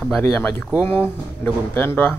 Habari ya majukumu, ndugu mpendwa.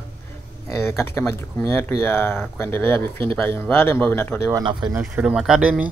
Katika majukumu yetu ya kuendelea vipindi mbalimbali ambavyo vinatolewa na Financial Freedom Academy,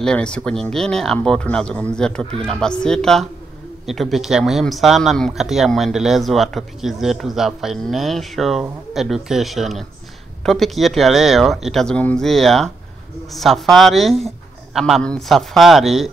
leo ni siku nyingine ambayo tunazungumzia topic namba 6. Ni topic ya muhimu sana katika muendelezo wa topic zetu za financial education. Topic yetu ya leo itazungumzia safari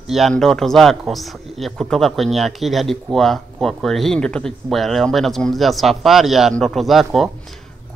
ya ndoto zako ya kutoka kwenye akili hadi kuwa kweli. Hii ndio topic kubwa ya leo ambayo inazungumzia safari ya ndoto zako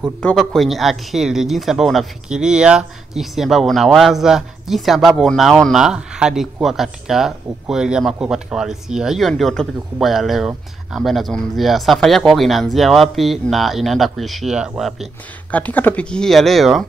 kutoka kwenye akili, jinsi ambavyo unafikiria, jinsi ambavyo unawaza, jinsi ambavyo unaona hadi kuwa katika ukweli ama kuwa katika uhalisia. Hiyo ndio topic kubwa ya leo ambayo inazungumzia safari yako inaanzia wapi na inaenda kuishia wapi. Katika topic hii ya leo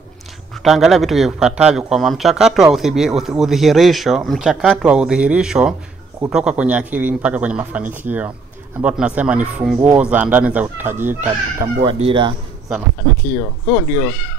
tutaangalia vitu vifuatavyo: kwa mchakato wa udhihirisho kutoka kwenye akili mpaka kwenye mafanikio, ambao tunasema ni funguo za ndani za utajiri, tambua dira za mafanikio.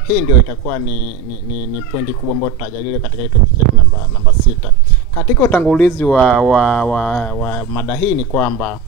Hii ndio itakuwa ni pointi kubwa ambayo tutajadili katika hii topic yetu namba 6. Katika utangulizi wa mada hii ni kwamba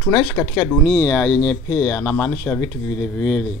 tunaishi katika dunia yenye pea, na maanisha vitu viwili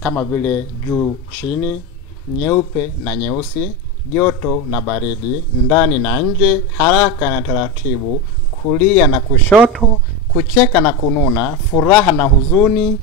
kama vile juu chini, nyeupe na nyeusi, joto na baridi, ndani na nje, haraka na taratibu, kulia na kushoto, kucheka na kununa, furaha na huzuni,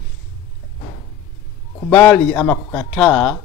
kubali ama kukataa,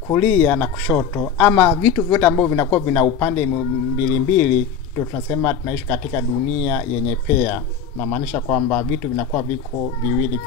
kulia na kushoto, ama vitu vyote ambavyo vinakuwa vina upande mbili, ndio tunasema tunaishi katika dunia yenye pea. Na maanisha kwamba vitu vinakuwa viko viwili.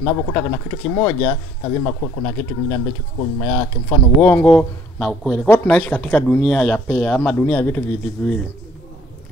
Unapokuta kuna kitu kimoja, lazima kuwa kuna kitu kingine ambacho kiko nyuma yake, mfano uongo na ukweli. Kwa hiyo tunaishi katika dunia ya pea ama dunia ya vitu viwili.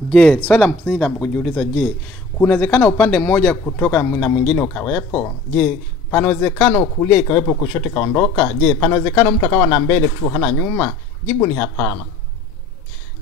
Je, swali la msingi la kujiuliza, je, kunawezekana upande mmoja kutoka na mwingine ukawepo? Je, panawezekana kulia ikawepo kushoto kaondoka? Je, panawezekana mtu akawa na mbele tu hana nyuma? Jibu ni hapana.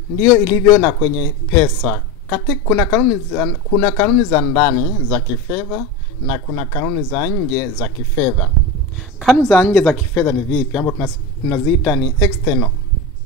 Ndio ilivyo na kwenye pesa. Kuna kanuni za ndani za kifedha na kuna kanuni za nje za kifedha. Kanuni za nje za kifedha ni vipi? Ambapo tunaziita ni external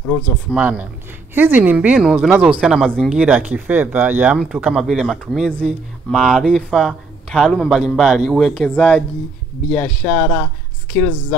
rules of money. Hizi ni mbinu zinazohusiana mazingira ya kifedha ya mtu, kama vile matumizi, maarifa, taaluma mbalimbali, uwekezaji, biashara, skills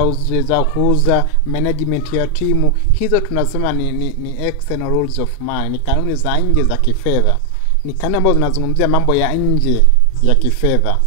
za kuuza, management ya timu. Hizo tunasema ni external rules of money, ni kanuni za nje za kifedha. Ni kanuni ambazo zinazungumzia mambo ya nje ya kifedha,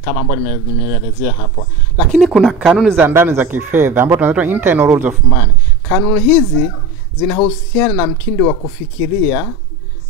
kama ambayo nimeelezea hapo. Lakini kuna kanuni za ndani za kifedha ambazo tunaziita internal rules of money. Kanuni hizi zinahusiana na mtindo wa kufikiria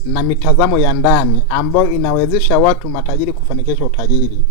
na mitazamo ya ndani ambayo inawezesha watu matajiri kufanikisha utajiri.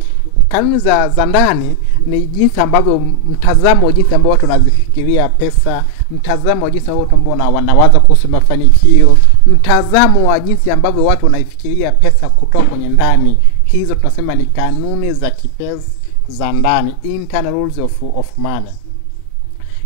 Kanuni za ndani ni jinsi ambavyo jinsi ambavyo watu wanazifikiria pesa, mtazamo wa jinsi ambavyo watu wanawaza kuhusu mafanikio, mtazamo wa jinsi ambavyo watu wanaifikiria pesa kutoka kwenye ndani. Hizo tunasema ni kanuni za kipesa za ndani, internal rules of money.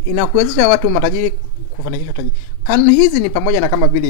Inakuwezesha watu matajiri kufanikisha utajiri. Kanuni hizi ni pamoja na kama vile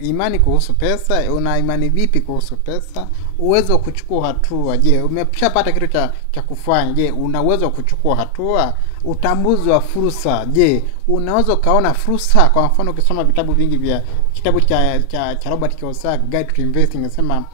imani kuhusu pesa. Una imani vipi kuhusu pesa? Uwezo wa kuchukua hatua. Je, umeshapata kitu cha kufanya? Je, una uwezo wa kuchukua hatua? Utambuzi wa fursa. Je, unaweza kaona fursa? Kwa mfano ukisoma vitabu vingi vya kitabu cha Robert Kiyosaki, Guide to Investing, nasema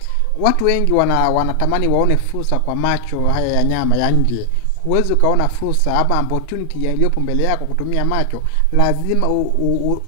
watu wengi wanatamani waone fursa kwa macho haya ya nyama ya nje. Huwezi ukaona fursa ama opportunity iliyopo mbele yako kutumia macho. Lazima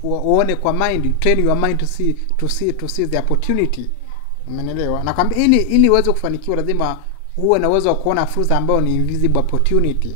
uone kwa mind, train your mind to see the opportunity. Umeelewa? Na kwamba ili uweze kufanikiwa lazima uwe na uwezo wa kuona fursa ambayo ni invisible opportunity.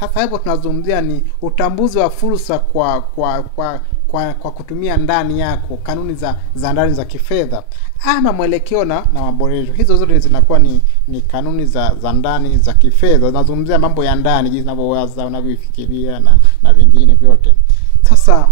Sasa hapo tunazungumzia ni utambuzi wa fursa kwa kutumia ndani yako, kanuni za ndani za kifedha, ama mwelekeo na maboresho. Hizo zote zinakuwa ni kanuni za ndani za kifedha. Zinazungumzia mambo ya ndani, jinsi unavyowaza, unavyofikiria na vingine vyote. Sasa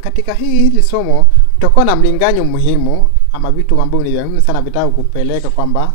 katika hili somo tutakuwa na mlinganyo muhimu ama vitu ambavyo ni muhimu sana vitaka kupeleka kwamba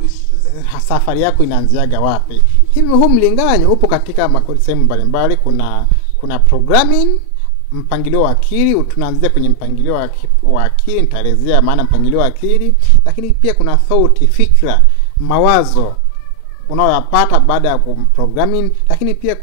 safari yako inaanziaga wapi. Hivyo huu mlinganyo upo katika sehemu mbalimbali. Kuna programming, mpangilio wa akili. Tunaanzia kwenye mpangilio wa akili, nitaelezea maana mpangilio wa akili. Lakini pia kuna thought, fikra, mawazo unayoyapata baada ya programming. Lakini pia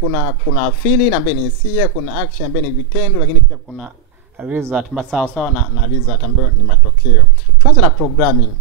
kuna feeling ambayo ni hisia, kuna action ambayo ni vitendo, lakini pia kuna result sawa na result ambayo ni matokeo. Tuanze na programming.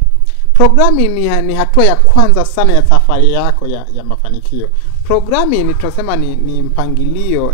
Programming ni hatua ya kwanza sana ya safari yako ya mafanikio. Programming tunasema ni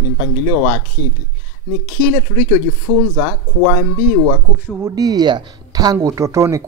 mpangilio wa akili. Ni kile tulichojifunza, kuambiwa, kushuhudia tangu utotoni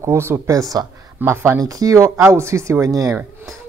kuhusu pesa, mafanikio au sisi wenyewe.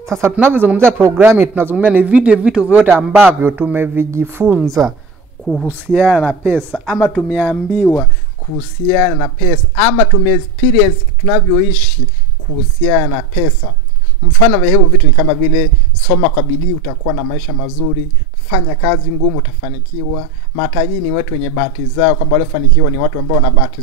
Sasa tunapozungumzia programming, tunazungumzia ni vitu vyote ambavyo tumevijifunza kuhusiana na pesa, ama tumeambiwa kuhusiana na pesa, ama tumeexperience tunavyoishi kuhusiana na pesa. Mfano wa hivyo vitu ni kama vile soma kwa bidii utakuwa na maisha mazuri, fanya kazi ngumu utafanikiwa, matajiri ni watu wenye bahati zao, kwamba wale fanikiwa ni watu ambao wana bahati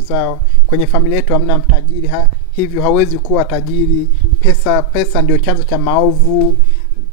zao. Kwenye familia yetu hamna mtajiri, hivyo hawezi kuwa tajiri. Pesa ndio chanzo cha maovu,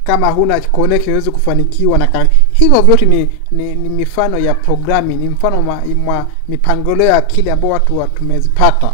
kama huna connection huwezi kufanikiwa. Na hivyo vyote ni mifano ya programming, ni mfano wa mipangilio ya akili ambao watu tumezipata.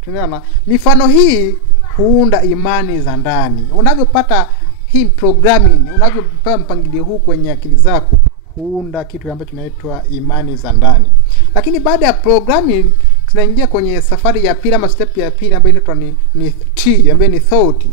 Tunaona mifano hii huunda imani za ndani. Unavyopata hii programming, unavyopewa mpangilio huu kwenye akili zako, huunda kitu ambacho kinaitwa imani za ndani. Lakini baada ya programming tunaingia kwenye safari ya pili, ama step ya pili, ambayo inaitwa ni T, ambayo ni thought.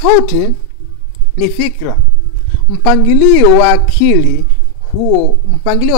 Thought ni fikra. Mpangilio wa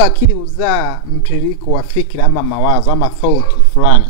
akili huzaa mtiririko wa fikra ama mawazo ama thought fulani.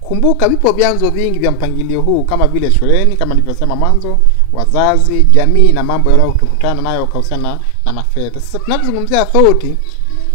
Kumbuka vipo vyanzo vingi vya mpangilio huu, kama vile shuleni, kama nilivyosema mwanzo, wazazi, jamii na mambo yanayokutana nayo kuhusiana na mafedha. Sasa tunapozungumzia thought,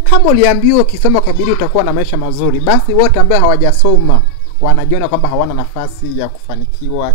kama uliambiwa ukisoma kwa bidii utakuwa na maisha mazuri, basi wote ambao hawajasoma wanajiona kwamba hawana nafasi ya kufanikiwa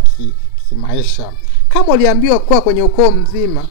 kimaisha. Kama uliambiwa kuwa kwenye ukoo mzima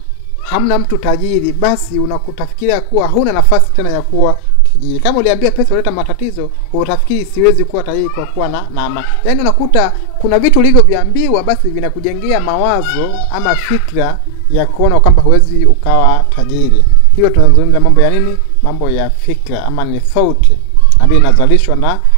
hamna mtu tajiri, basi unakutafikiria kuwa huna nafasi tena ya kuwa tajiri. Kama uliambiwa pesa huleta matatizo, utafikiri siwezi kuwa tajiri kwa kuwa na yaani unakuta kuna vitu ulivyoviambiwa basi vinakujengea mawazo ama fikra ya kuona kwamba huwezi ukawa tajiri. Hiyo tunazungumza mambo ya nini? Mambo ya fikra ama ni thought ambayo inazalishwa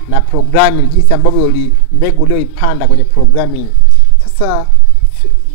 na programming, jinsi ambavyo mbegu ulioipanda kwenye programming. Sasa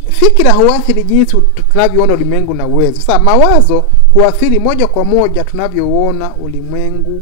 fikra huathiri jinsi tunavyoona ulimwengu na uwezo. Sasa mawazo huathiri moja kwa moja tunavyoona ulimwengu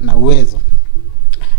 na uwezo.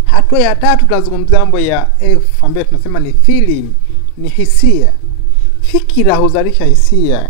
Hatua ya tatu tunazungumzia mambo ya F, ambayo tunasema ni feeling, ni hisia. Fikra huzalisha hisia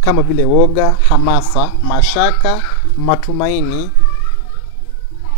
kama vile woga, hamasa, mashaka, matumaini.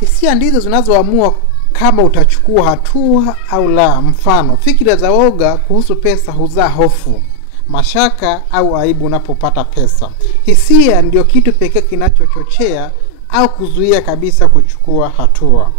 Hisia ndizo zinazoamua kama utachukua hatua au la. Mfano, fikira za woga kuhusu pesa huzaa hofu, mashaka au aibu unapopata pesa. Hisia ndio kitu pekee kinachochochea au kuzuia kabisa kuchukua hatua.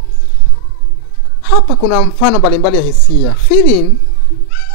Hapa kuna mfano mbalimbali ya hisia. Feeling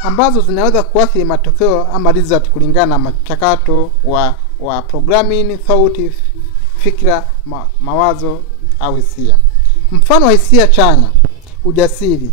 ambazo zinaweza kuathiri matokeo ama result kulingana na mchakato wa programming, thought, fikra, mawazo au hisia. Mfano wa hisia chanya, ujasiri.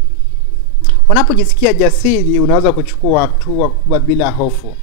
Unapojisikia jasiri unaweza kuchukua hatua kubwa bila hofu.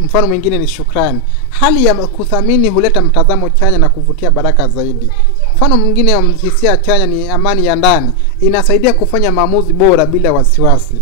Mfano mwingine ni shukrani. Hali ya kuthamini huleta mtazamo chanya na kuvutia baraka zaidi. Mfano mwingine wa hisia chanya ni amani ya ndani. Inasaidia kufanya maamuzi bora bila wasiwasi.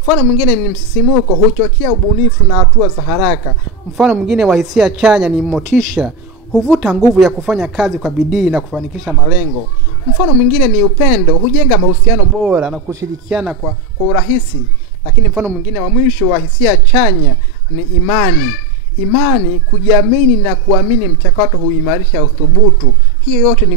Mfano mwingine ni msisimuko, huchochea ubunifu na hatua za haraka. Mfano mwingine wa hisia chanya ni motisha, huvuta nguvu ya kufanya kazi kwa bidii na kufanikisha malengo. Mfano mwingine ni upendo, hujenga mahusiano bora na kushirikiana kwa urahisi. Lakini mfano mwingine wa mwisho wa hisia chanya ni imani. Imani, kujiamini na kuamini mchakato huimarisha uthubutu. Hiyo yote ni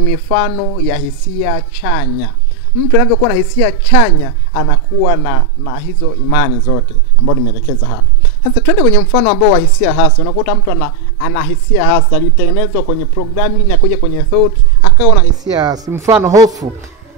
mifano ya hisia chanya. Mtu anapokuwa na hisia chanya anakuwa na hizo imani zote ambazo nimeelekeza hapa. Sasa twende kwenye mfano ambao wa hisia hasi. Unakuta mtu ana hisia hasi, alitengenezwa kwenye programming na kuja kwenye thought akawa na hisia hasi. Mfano hofu.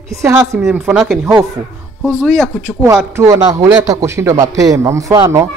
Hisia hasi mfano wake ni hofu. Huzuia kuchukua hatua na huleta kushindwa mapema. Mfano,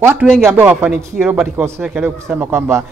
watu wengi ambao hawafanikiwi, Robert Kiyosaki leo kusema kwamba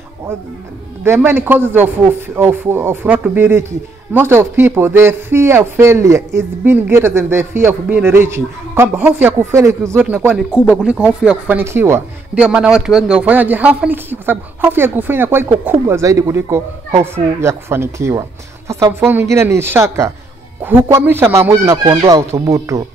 the main causes of not to be rich, most of people, the fear of failure is being greater than the fear of being rich. Kwamba hofu ya kufeli zote inakuwa ni kubwa kuliko hofu ya kufanikiwa. Ndio maana watu wengi hufanyaje? Hawafanikiwi kwa sababu hofu ya kufeli inakuwa iko kubwa zaidi kuliko hofu ya kufanikiwa. Sasa mfano mwingine ni shaka, hukwamisha maamuzi na kuondoa uthubutu.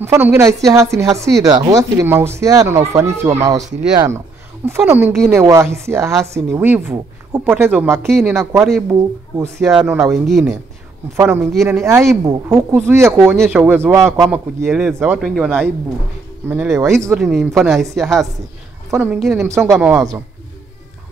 Mfano mwingine wa hisia hasi ni hasira, huathiri mahusiano na ufanisi wa mawasiliano. Mfano mwingine wa hisia hasi ni wivu, hupoteza umakini na kuharibu uhusiano na wengine. Mfano mwingine ni aibu, hukuzuia kuonyesha uwezo wako ama kujieleza. Watu wengi wana aibu Umeelewa? Hizi zote ni mfano ya hisia hasi. Mfano mwingine ni msongo wa mawazo.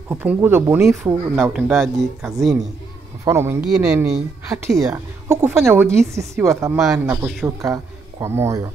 Hupunguza ubunifu na utendaji kazini. Mfano mwingine ni hatia. Hukufanya ujihisi si wa thamani na kushuka kwa moyo.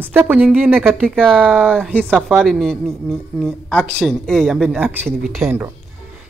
Step nyingine katika hii safari ni action A, ambayo ni action, vitendo.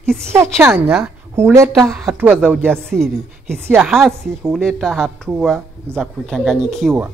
Hisia chanya huleta hatua za ujasiri. Hisia hasi huleta hatua za kuchanganyikiwa.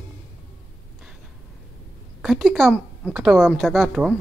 Katika mkata wa mchakato,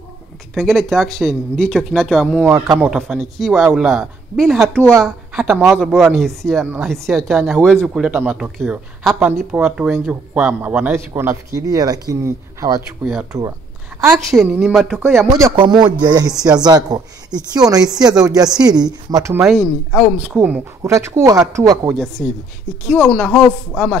kipengele cha action ndicho kinachoamua kama utafanikiwa au la. Bila hatua, hata mawazo bora ni hisia na hisia chanya huwezi kuleta matokeo. Hapa ndipo watu wengi hukwama. Wanaishi kwa nafikiria lakini hawachukui hatua. Action ni matokeo ya moja kwa moja ya hisia zako. Ikiwa una hisia za ujasiri, matumaini au msukumo, utachukua hatua kwa ujasiri. Ikiwa una hofu ama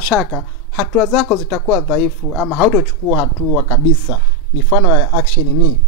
shaka, hatua zako zitakuwa dhaifu ama hautochukua hatua kabisa. Mifano ya action ni: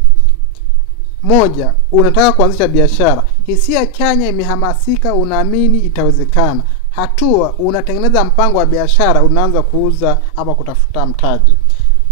moja, unataka kuanzisha biashara. Hisia chanya imehamasika, unaamini itawezekana. Hatua, unatengeneza mpango wa biashara, unaanza kuuza ama kutafuta mtaji.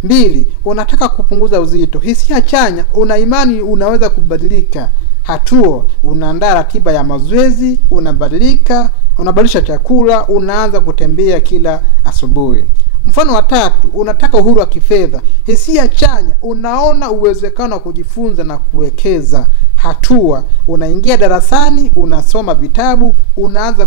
2, unataka kupunguza uzito. Hisia chanya, una imani unaweza kubadilika. Hatua, unaandaa ratiba ya mazoezi, unabadilisha chakula, unaanza kutembea kila asubuhi. Mfano wa 3, unataka uhuru wa kifedha. Hisia chanya, unaona uwezekano wa kujifunza na kuwekeza. Hatua, unaingia darasani, unasoma vitabu, unaanza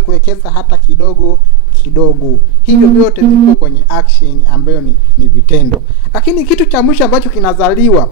kuwekeza hata kidogo kidogo. Hivyo vyote vipo kwenye action ambayo ni vitendo. Lakini kitu cha mwisho ambacho kinazaliwa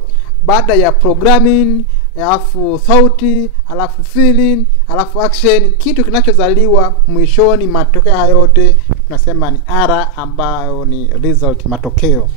baada ya programming, alafu thought, alafu feeling, alafu action, kitu kinachozaliwa mwishoni, matokeo haya yote tunasema ni R, ambayo ni result, matokeo.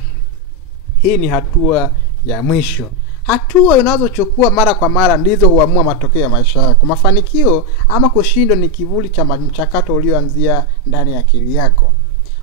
Hii ni hatua ya mwisho. Hatua unazochukua mara kwa mara ndizo huamua matokeo ya maisha yako. Mafanikio ama kushindwa ni kivuli cha mchakato ulioanzia ndani ya akili yako.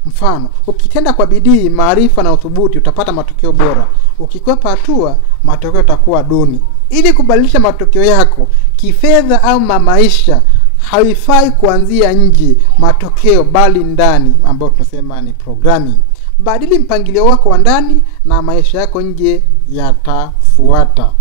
Mfano, ukitenda kwa bidii, maarifa na uthubutu, utapata matokeo bora. Ukikwepa hatua, matokeo yatakuwa duni. Ili kubadilisha matokeo yako kifedha au maisha, haifai kuanzia nje matokeo, bali ndani, ambayo tunasema ni programming. Badili mpangilio wako wa ndani na maisha yako nje yatafuata.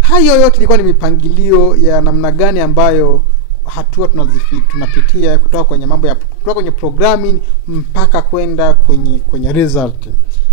Hayo yote ilikuwa ni mipangilio ya namna gani ambayo hatua tunapitia kutoka kwenye programming mpaka kwenda kwenye result.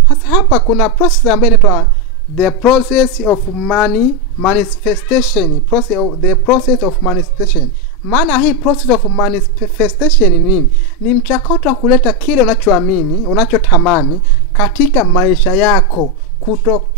Hasa hapa kuna process ambayo inaitwa the process of manifestation. The process of manifestation. Maana hii process of manifestation ni nini? Ni mchakato wa kuleta kile unachoamini, unachotamani katika maisha yako,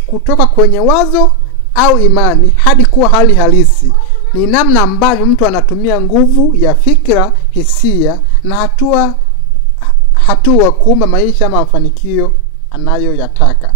kutoka kwenye wazo au imani hadi kuwa hali halisi. Ni namna ambavyo mtu anatumia nguvu ya fikra, hisia na hatua kuumba maisha ama mafanikio anayoyataka.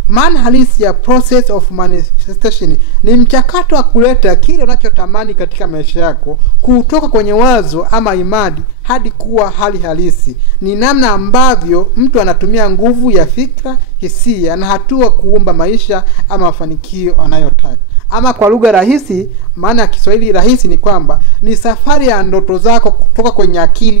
Maana halisi ya process of manifestation ni mchakato wa kuleta kile unachotamani katika maisha yako, kutoka kwenye wazo ama imani hadi kuwa hali halisi. Ni namna ambavyo mtu anatumia nguvu ya fikra, hisia na hatua kuumba maisha ama mafanikio anayotaka. Ama kwa lugha rahisi, maana ya Kiswahili rahisi ni kwamba ni safari ya ndoto zako kutoka kwenye akili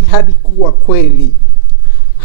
hadi kuwa kweli.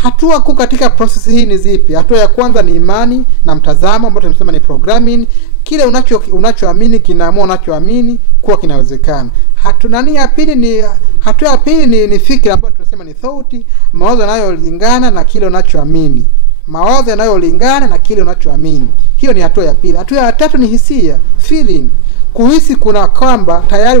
Hatua kuu katika process hii ni zipi? Hatua ya kwanza ni imani na mtazamo, ambao tunasema ni programming. Kile unachoamini kinaamua unachoamini kuwa kinawezekana. Hatua ya pili ni fikra, ambayo tunasema ni thought, mawazo yanayolingana na kile unachoamini. Mawazo yanayolingana na kile unachoamini. Hiyo ni hatua ya pili. Hatua ya tatu ni hisia, feeling. Kuhisi kuna kwamba tayari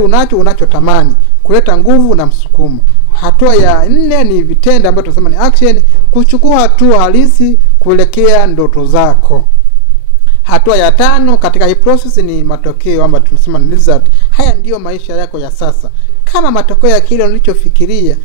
unachotamani, kuleta nguvu na msukumo. Hatua ya 4 ni vitendo, ambayo tunasema ni action, kuchukua hatua halisi kuelekea ndoto zako. Hatua ya 5 katika hii process ni matokeo, ambayo tunasema ni result. Haya ndiyo maisha yako ya sasa, kama matokeo ya kile ulichofikiria,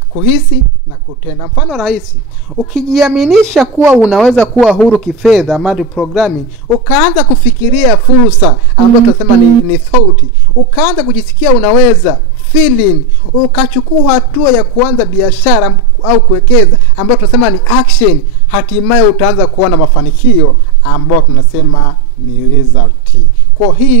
kuhisi na kutenda. Mfano rahisi, ukijiaminisha kuwa unaweza kuwa huru kifedha, madi programming, ukaanza kufikiria fursa, ambayo tunasema ni thought, ukaanza kujisikia unaweza, feeling, ukachukua hatua ya kuanza biashara au kuwekeza, ambayo tunasema ni action, hatimaye utaanza kuona mafanikio, ambayo tunasema ni result. Kwa hii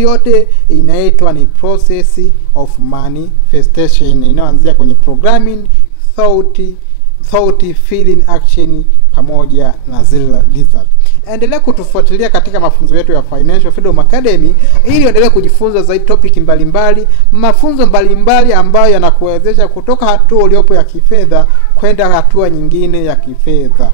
yote inaitwa ni process of manifestation, inaanzia kwenye programming, thought, feeling, action pamoja na zile result. Endelea kutufuatilia katika mafunzo yetu ya Financial Freedom Academy ili endelee kujifunza zaidi topic mbalimbali, mafunzo mbalimbali ambayo yanakuwezesha kutoka hatua uliopo ya kifedha kwenda hatua nyingine ya kifedha.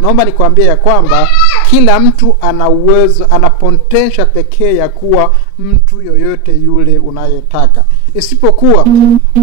Naomba nikwambie ya kwamba kila mtu ana uwezo, ana potential pekee ya kuwa mtu yoyote yule unayetaka. Isipokuwa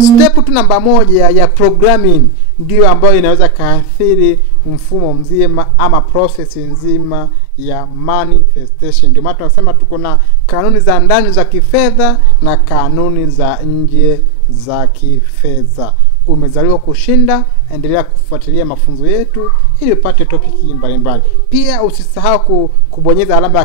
step tu namba 1 ya programming ndio ambayo inaweza kaathiri mfumo mzima ama process nzima ya manifestation. Ndio maana tunasema tuko na kanuni za ndani za kifedha na kanuni za nje za kifedha. Umezaliwa kushinda, endelea kufuatilia mafunzo yetu ili upate topiki mbalimbali. Pia usisahau kubonyeza alama ya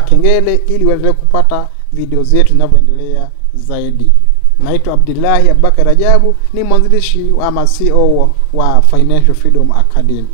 kengele ili uendelee kupata video zetu zinavyoendelea zaidi. Naitwa Abdullahi Abubakar Rajabu, ni mwanzilishi ama CEO wa Financial Freedom Academy.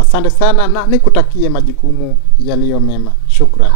Asante sana na nikutakie majukumu yaliyo mema. Shukrani.